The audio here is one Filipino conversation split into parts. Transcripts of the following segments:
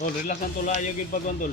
Tol, relax ang tol, ayaw yung pagwan tol.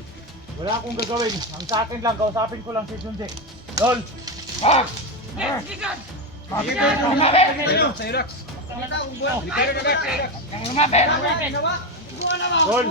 Wala akong gagawin. Ang sa akin lang, kausapin ko lang si Junji. Dol! Ah! Dol!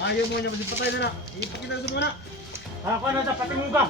Ayaw mo niya, patay na na. Ipakita sa muna. Ako na sa patingin ka.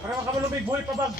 Para makamalubig, buhay pa bag.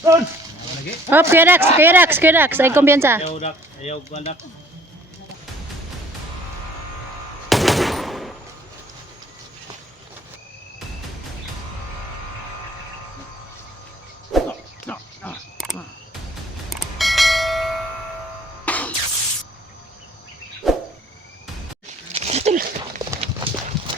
Dol! Oh, Kuya Dax, ay kumpiyansa. Ayaw dak, ayaw bandak.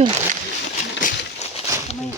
Tul. Kamay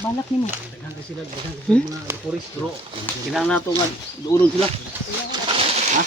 balak nimo. Daghang kasi mga puris bro. Kinang nato nga duulon sila. Ha?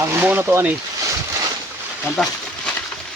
Ang mo na to ani. Kanta.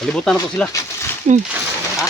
Kalibutan na to sila. Ha?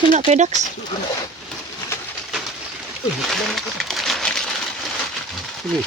Sino Kuya Dax? Sige.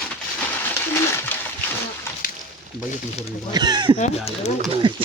Bayot mo sorry ba? Bayot.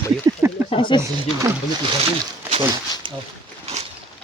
Bayot mo sorry. Tol.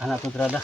Anak ko trada.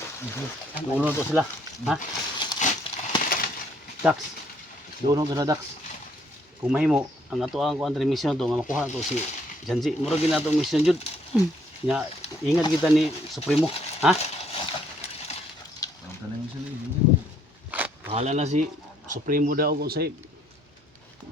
Duulon to sila. Ha? Dax. Duulon to na Dax. Kung mahimo ang ato ang kuan mission to nga makuha to si Janji. Mura ginato mission jud. Nya ingat kita ni Supremo. Ha? Bahala na si Supremo daw kung say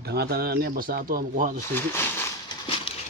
dangatan na niya basta ato makuha to si Janji.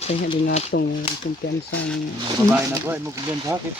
Kaya din natong kumpiyansa. Babae na ko, ay mo kubyan sa akin.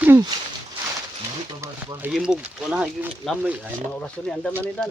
Ay imbog ko na ay lamay ay mga orasyon ni andam na ni Dan.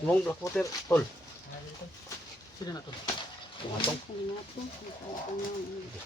Mong black water tol. Sila na tol. Tumatong.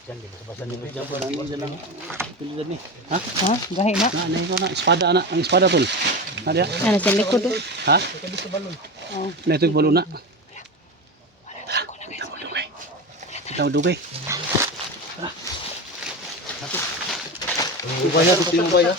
Diyan din sa basan ni Diyan po nang isa lang pilihan ni. Ha? Ha? Gahi na. Na nay ko na espada ana ang espada tol. Na dia. Ano sa likod oh. Ha? Oh. Na ito yung balon na. Kita mo dugay. Ubaya, tuti mo ubaya.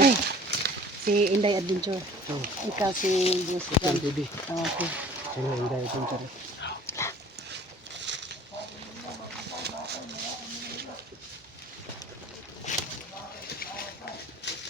Ay. Si Inday Adventure. Ikaw si Boss Jan. Baby. Okay. Pero hindi ito tol.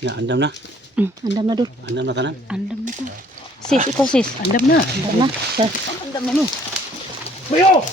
Ya, andam na. Andam na doon. Andam na tanan. Andam na to. Sis, ikaw sis. Andam na. Andam na. Andam na mo. Bayo!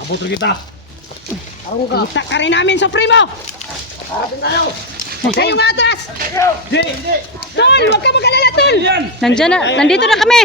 Abot rin kita. Kita ka rin namin, Supremo! Kayo nga atras! Tol, huwag ka mag-alala, Tol! Nandiyan na, nandito na kami!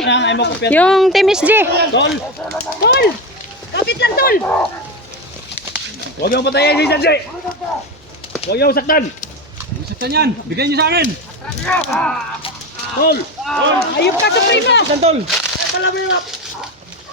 Yung Team SG! Tol! Tol! Kapit lang, Tol! Huwag yung patayin si Janji! Huwag yung saktan! Saktan yan! Bigyan niyo sa akin! Tol! Ayup ka, Supremo! Saktan, Tol!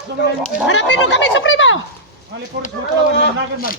Harapin mo kami, Supremo! Mali Poris mo kawan, mananagan man.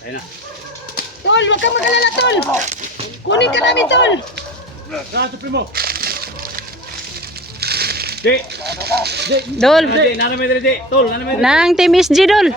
Ayun na. Tol, huwag ka mag-alala, Tol! Kunin ka namin, Tol! Saan, Supremo? Di! Dol! Di! Nanamay dito, Di! Tol! Nanamay dito! Nang Team SG, Dol!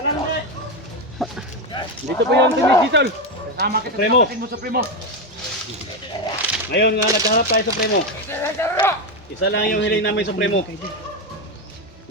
Dito po yung tinis dito! Sama kita Supremo. sa mo, Supremo. Ngayon nga nagharap tayo Supremo. Isa lang yung hiling namin Supremo.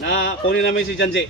Na kunin namin si Janji.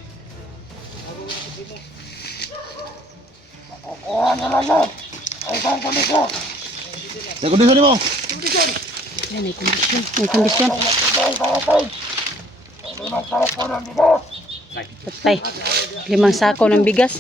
Sa kondisyon mo. Yan, may kondisyon. May kondisyon. Patay. 5 sako ng bigas.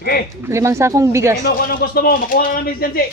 Sige! 5 sakong bigas. Ino kung anong gusto mo, makuha na namin si Janji.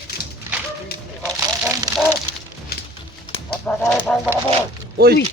Uy,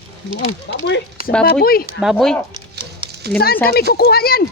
Baboy! Baboy. Baboy. 5 Saan sako. kami kukuha yan?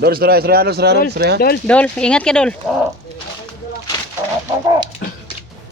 Dol, Sraya. Dol, Dol, ingat ka, Dol.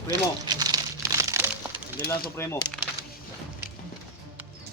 Supremo. Hindi lang Supremo.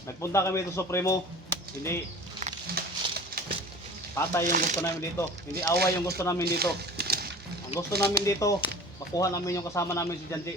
Nagpunta kami ito Supremo. Hindi patay yung gusto namin dito. Hindi away yung gusto namin dito. Ang gusto namin dito, makuha namin yung kasama namin si Janji.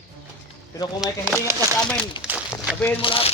Pero kung may kahilingan ka sa amin, sabihin mo lahat.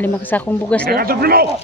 Lima kasakong bugas daw. Primo!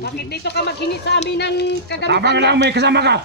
Bakit dito ka maghingi sa amin ng Tama nga lang, may kasama ka!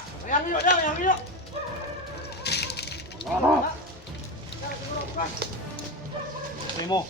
Supremo,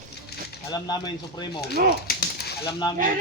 alam namin Supremo. Alam namin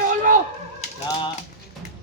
na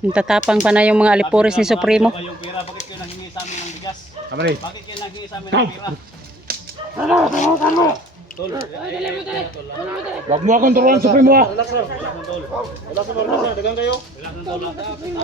Tatapang pa na yung mga alipuris ni Supremo. Yung pera, bakit kayo nanghingi sa amin ng bigas? Kamali. Bakit kayo nanghingi sa amin ng pera? Tol, Huwag mo akong turuan, Supremo ah!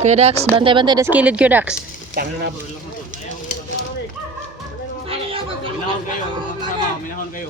Kuya Dax, bantay-bantay das kilid Kuya Dax. minahon kayo, kasama, minahon kayo.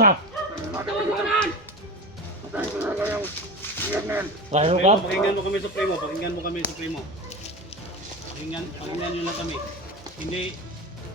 Nga! Tayo ka? Pakinggan mo kami Supremo, pakinggan mo kami Supremo. Pakinggan nyo lang kami. Hindi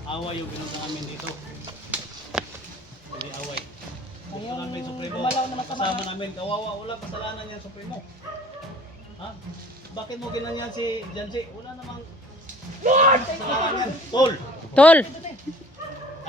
away yung pinunta namin dito. Hindi away. Gusto namin Supremo, kasama namin, kawawa, walang kasalanan yan Supremo. Ha? Bakit mo ginanyan si Janji? Wala namang kasalanan yan. Tol! Tol,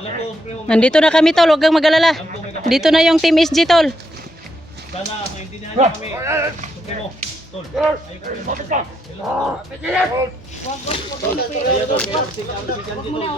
Alam ko Supremo, nandito na kami tol, huwag kang mag-alala. Dito na yung Team SG tol. sana maintindihan niyo kami. Supremo, Tol. Ayun kami bakit ka? Tol, kaya Tol, kaya si Janji Tol,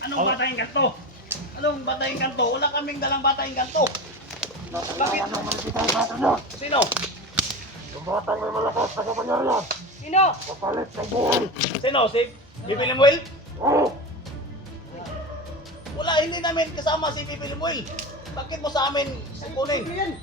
Anong batayang kanto? Anong batayang kanto? Wala kaming dalang batayang kanto. Bakit? Sino? Sino? Sino? Si Bibi Limuel? Wala, hindi namin kasama si Bibi Limuel. Bakit mo sa amin kukunin?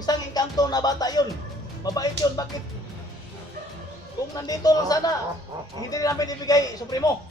Isang engkanto na bata yun. Mabait yun. Bakit? Kung nandito lang sana, hindi rin namin ibigay, Supremo.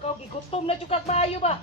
Ikaw gigutom na jud kag maayo ba?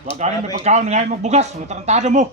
Huwag kami may pagkaon na ngayon magbugas. Mga tarantado mo.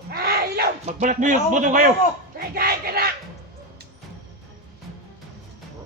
Magbalat mo yung buto kayo.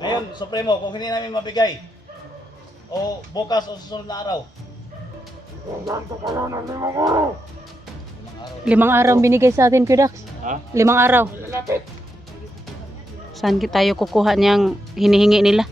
Ngayon, Supremo, kung hindi namin mabigay, o bukas o susunod na araw, 5 araw ang binigay sa atin Kuya Dax. ha? 5 araw. Saan tayo kukuha niyang hinihingi nila?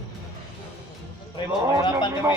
Supremo, mahirapan kami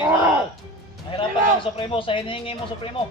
kami Supremo sa hinihingi mo Supremo.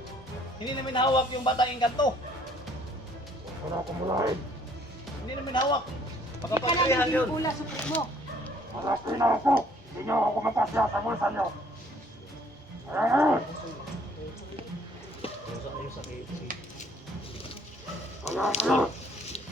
Hindi namin hawak yung batang engkanto. Hindi namin hawak. Pagkapangyarihan yun.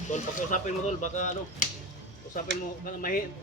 Tol, pag-usapin mo Tol, baka ano, usapin mo,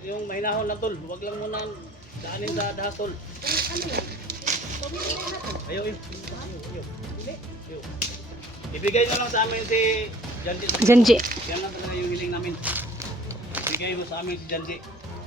yung mahinahon lang Tol, huwag lang muna daanin sa dahas Tol. Ayaw. Ibigay nyo lang sa amin si Janji. Janji. Yan lang talaga yung hiling namin. Ibigay mo sa amin si Janji.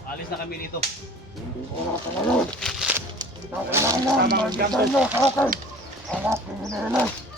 Alis na kami dito.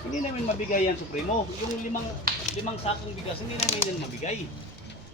Hindi namin mabigay yan, Supremo. Yung limang sakong bigas, hindi namin yan mabigay.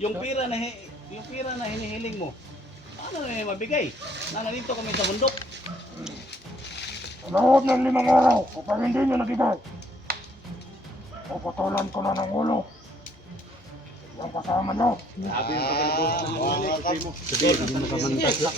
Yung pira na hinihiling mo, ano na yan mabigay? Na nandito kami sa bundok. Sa loob ng 5 araw, kapag hindi nyo nabigay, puputulan ko na ng ulo. Yung kasama nyo. Sabi yung pagkalabos ng Supremo. Hindi mo kamantas lang.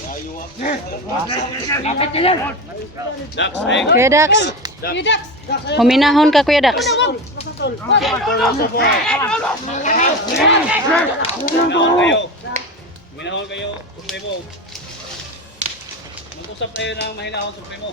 Dax, Kuya Dax. Huminahon ka Kuya Dax. Minahon kayo, Supremo. Mag-usap tayo ng mahinahon, Supremo.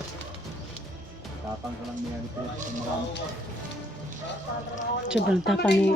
Sobrang tapang ni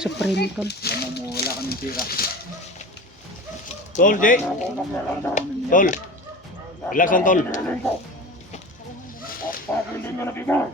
Supremo tol. Tol, Jay. Tol. Relax lang, Tol. Kapag hindi nyo nabigay,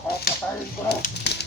papatayin ko na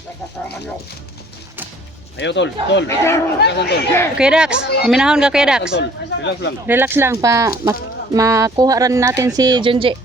yung kasama nyo. Ayaw tol, tol. Relax lang tol. Kuya Dax, minahon ka Kuya Dax. Tol, relax lang. Relax lang pa makuha rin natin si Junji.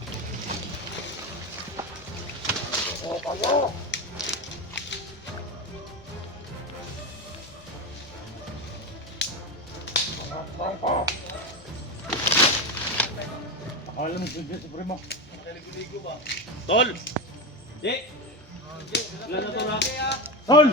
Alam mo, Junji, Supremo. Tol. Di. Wala na tol ha. Tol!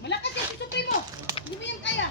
Malakas yung supremo. Hindi mo yung kaya.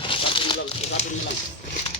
Usapin mo lang.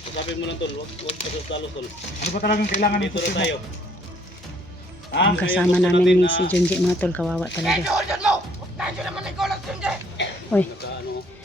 Usapin mo lang tol. Huwag talo tol. Ano ba talagang kailangan Dito nito, na tayo. Supremo? Ang kasama namin ni si Junji mga tol, kawawa talaga. Uy,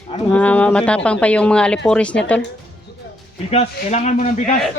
Anong gusto mo, mga Supremo? matapang pa yung mga alipuris niya tol. Bigas, kailangan mo ng bigas.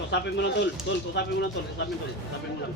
Usapin mo lang tol. Tol, usapin mo lang tol. Usapin tol. Usapin mo lang.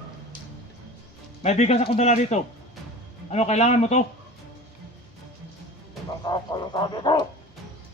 May bigas akong dala dito. Ano, kailangan mo to?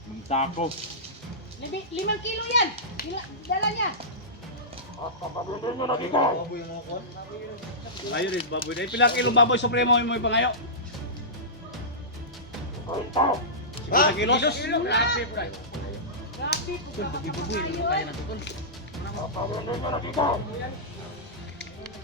Ang sako. 5 kilo yan. Dala niya. Ngayon rin, baboy. Dahil pila kilong baboy supremo mo yung pangayo. 50 kilos?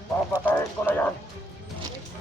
Papatayin ko na yan.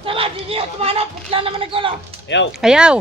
Sama, di niyo tumanap. Putla naman ang gulo. Ayaw. Ayaw!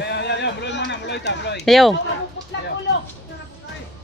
Ayaw! Putla gulo.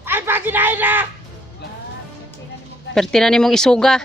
Ay, paginahin na. Perti na nimong isuga.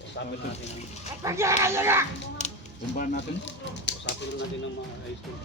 Usapin natin. Ay, paginahin na. Tumbahan natin. Usapin natin ng mga ayos tol.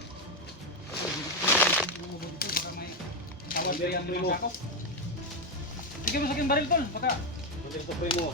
Sige mo sa akin baril, Tol. Baka. Hindi supremo.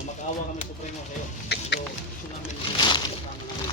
Makaawa kami supremo sa'yo. Pero gusto namin yung kasama namin.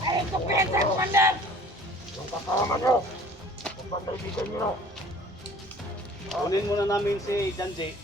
Ay, kumpiyansa, Commander. Yung kasama nyo. Kung ba't naibigan nyo na. Kunin muna namin si Janji.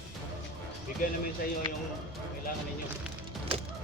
Bigyan namin sa iyo yung kailangan ninyo.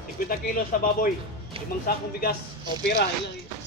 50 kilos sa baboy. 5 sakong bigas. O pira.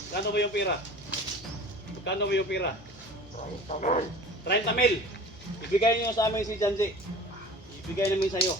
Kano ba yung pira? Kano ba yung pira? 30 mil. Ibigay niyo sa amin si Janji. Ibigay namin sa iyo.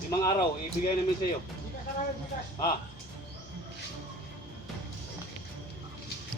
5 araw. Ibigay namin sa iyo. Ha?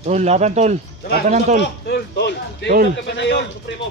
Tol, laban, Tol. Laban, Tol. Tol. Tol. Tol. Kami sa iyo, Supremo.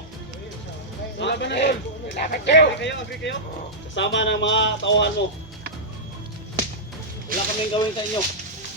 Laban na yun. Agree kayo. Kasama ng mga tauhan mo. Wala kaming gawin sa inyo.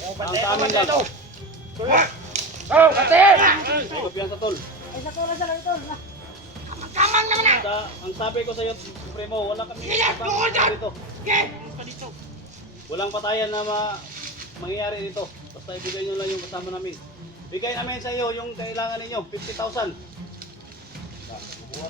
Ang sa amin lang. May kumpiyansa tol. Kamang naman na. Ang sabi ko sa iyo, Supremo, wala kaming kasama dito. Walang patayan na mangyayari dito. Basta ibigay nyo lang yung kasama namin. Bigay namin sa iyo yung kailangan ninyo, 50,000.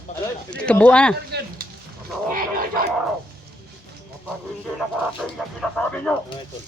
Ano? 50,000? Tubuan na. Kapag hindi nakarating yung sinasabi nyo, Okay, tol.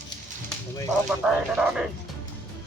Okay. papatayin na namin.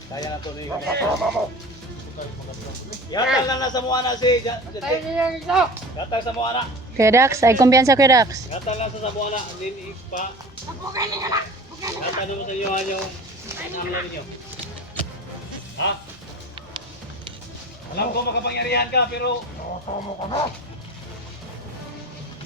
Kaya na to ni. Ang kasama mo. Yatal na sa mga na si Yatal sa mga na. Kuya Dax, ay kumpiyansa Kuya Dax. Yatal lang sa mga na. Din ipa. Yatal naman sa inyo yung kailangan ninyo. Ha? Alam ko makapangyarihan ka pero Nakasama ka na.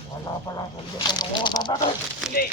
Wala palang silbi kung nangyayabang natin. hindi.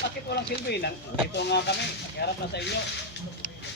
Bakit walang silbi? Dito nga kami. Nakiharap na sa inyo.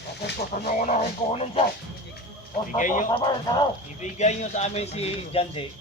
Bakit ko sa inyo unahin kukunin siya? O Bigay nyo. sabay kayo. Ibigay nyo sa amin si Janji.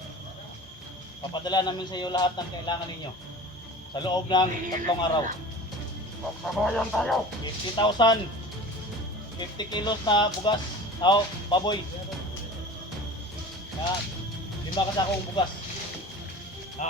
Papadala namin sa iyo lahat ng kailangan ninyo. Sa loob ng 3 araw. Magsabayan tayo. 50,000. 50 kilos na bugas. O, baboy. Na 5 kasakong bugas. Ha?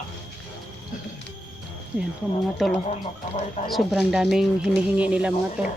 Yan po mga tol. Oh. Magsabay tayo. Sobrang daming hinihingi nila mga tol.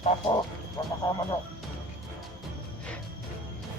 Tapos, magkasama nyo.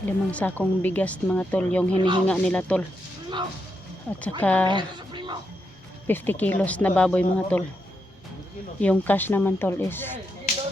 5 sakong bigas mga tol yung hinihinga nila tol. At saka 50 kilos na baboy mga tol. Yung cash naman tol is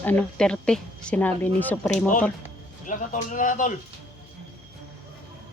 30 sinabi ni Supremo tol. Relax na tol na tol.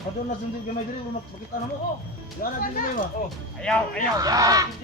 Padon na sundin kamay diri makita na mo. Wala din ni ba? Ayaw.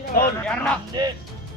Tol, yarna.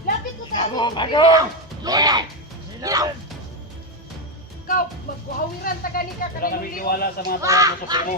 Lapit ko sa Bagong! ikaw, magkuhawiran ta gani ka Wala kami kanino. tiwala sa mga tauhan mo, Supremo.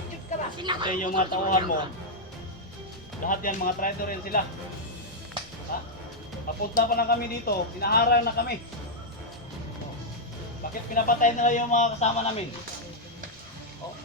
Kasi yung mga tauhan mo, lahat yan mga traitor yan sila. Ha? Papunta pa lang kami dito, pinaharang na kami. Oh. Bakit pinapatay nila yung mga kasama namin? Oh.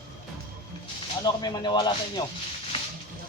Ano kami maniwala sa inyo?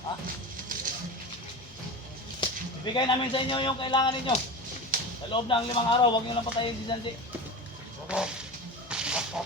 Ha? Ibigay namin sa inyo yung kailangan ninyo. Sa loob ng 5 araw, huwag nyo lang patayin si Sansi.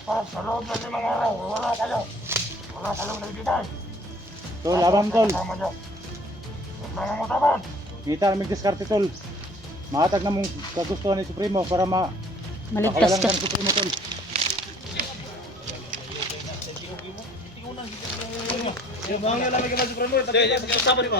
Sa loob ng 5 araw, wala kayo. Wala kayong naibigay. Tol, laban tol. Tama nyo. Huwag na yung usapan. Kita namin diskarte tol. Mahatag na mong kagustuhan ni Supremo para Maligtas ka. ni Supremo tol.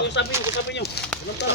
Usapin nyo. Lapit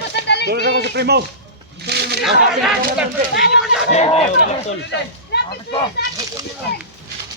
mo sa dalig. Tol ako Supremo.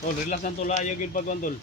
Tol, relax lang tol, ayaw yung pagwan tol.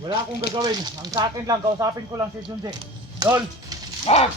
Wala akong gagawin. Ang sa akin lang, kausapin ko lang si Junji. Tol. Tol.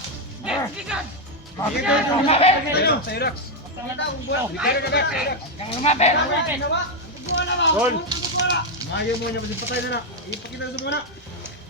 Ayaw mo niya, kasi patay na na. Ipakita sa muna.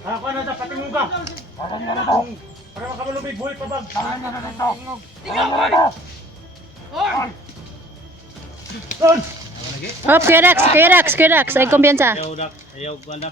Ako na sa pati mo ka. Para makamalubig, buhay pa bag. Tol. Oh, Kuya Dax, ay kumpiyansa. Ayaw dak, ayaw bandak.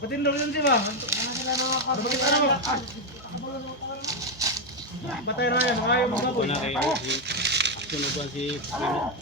Kapatid daw yun, di ba? Bakit ano mo? Patay na yan, ayaw mo baboy. Wala kay sunugan si Primo.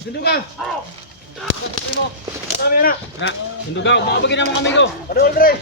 Sino ka? Marami na. Sundugaw, makapagin ang mga amigo. Padol, Dre.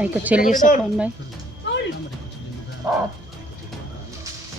Ay kutsilyo sa phone ba?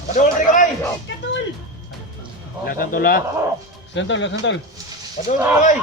Padol, Dre, kay. Lasan tol ha. Santol. Padol, Dre, kay.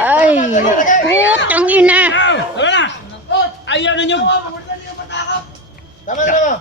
Ay, putang ina. Tama na! Ayaw na nyo! Tama na.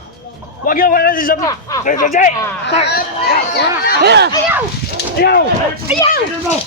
Huwag yung wala si Sabi! Ayaw! Ayaw! Ayaw!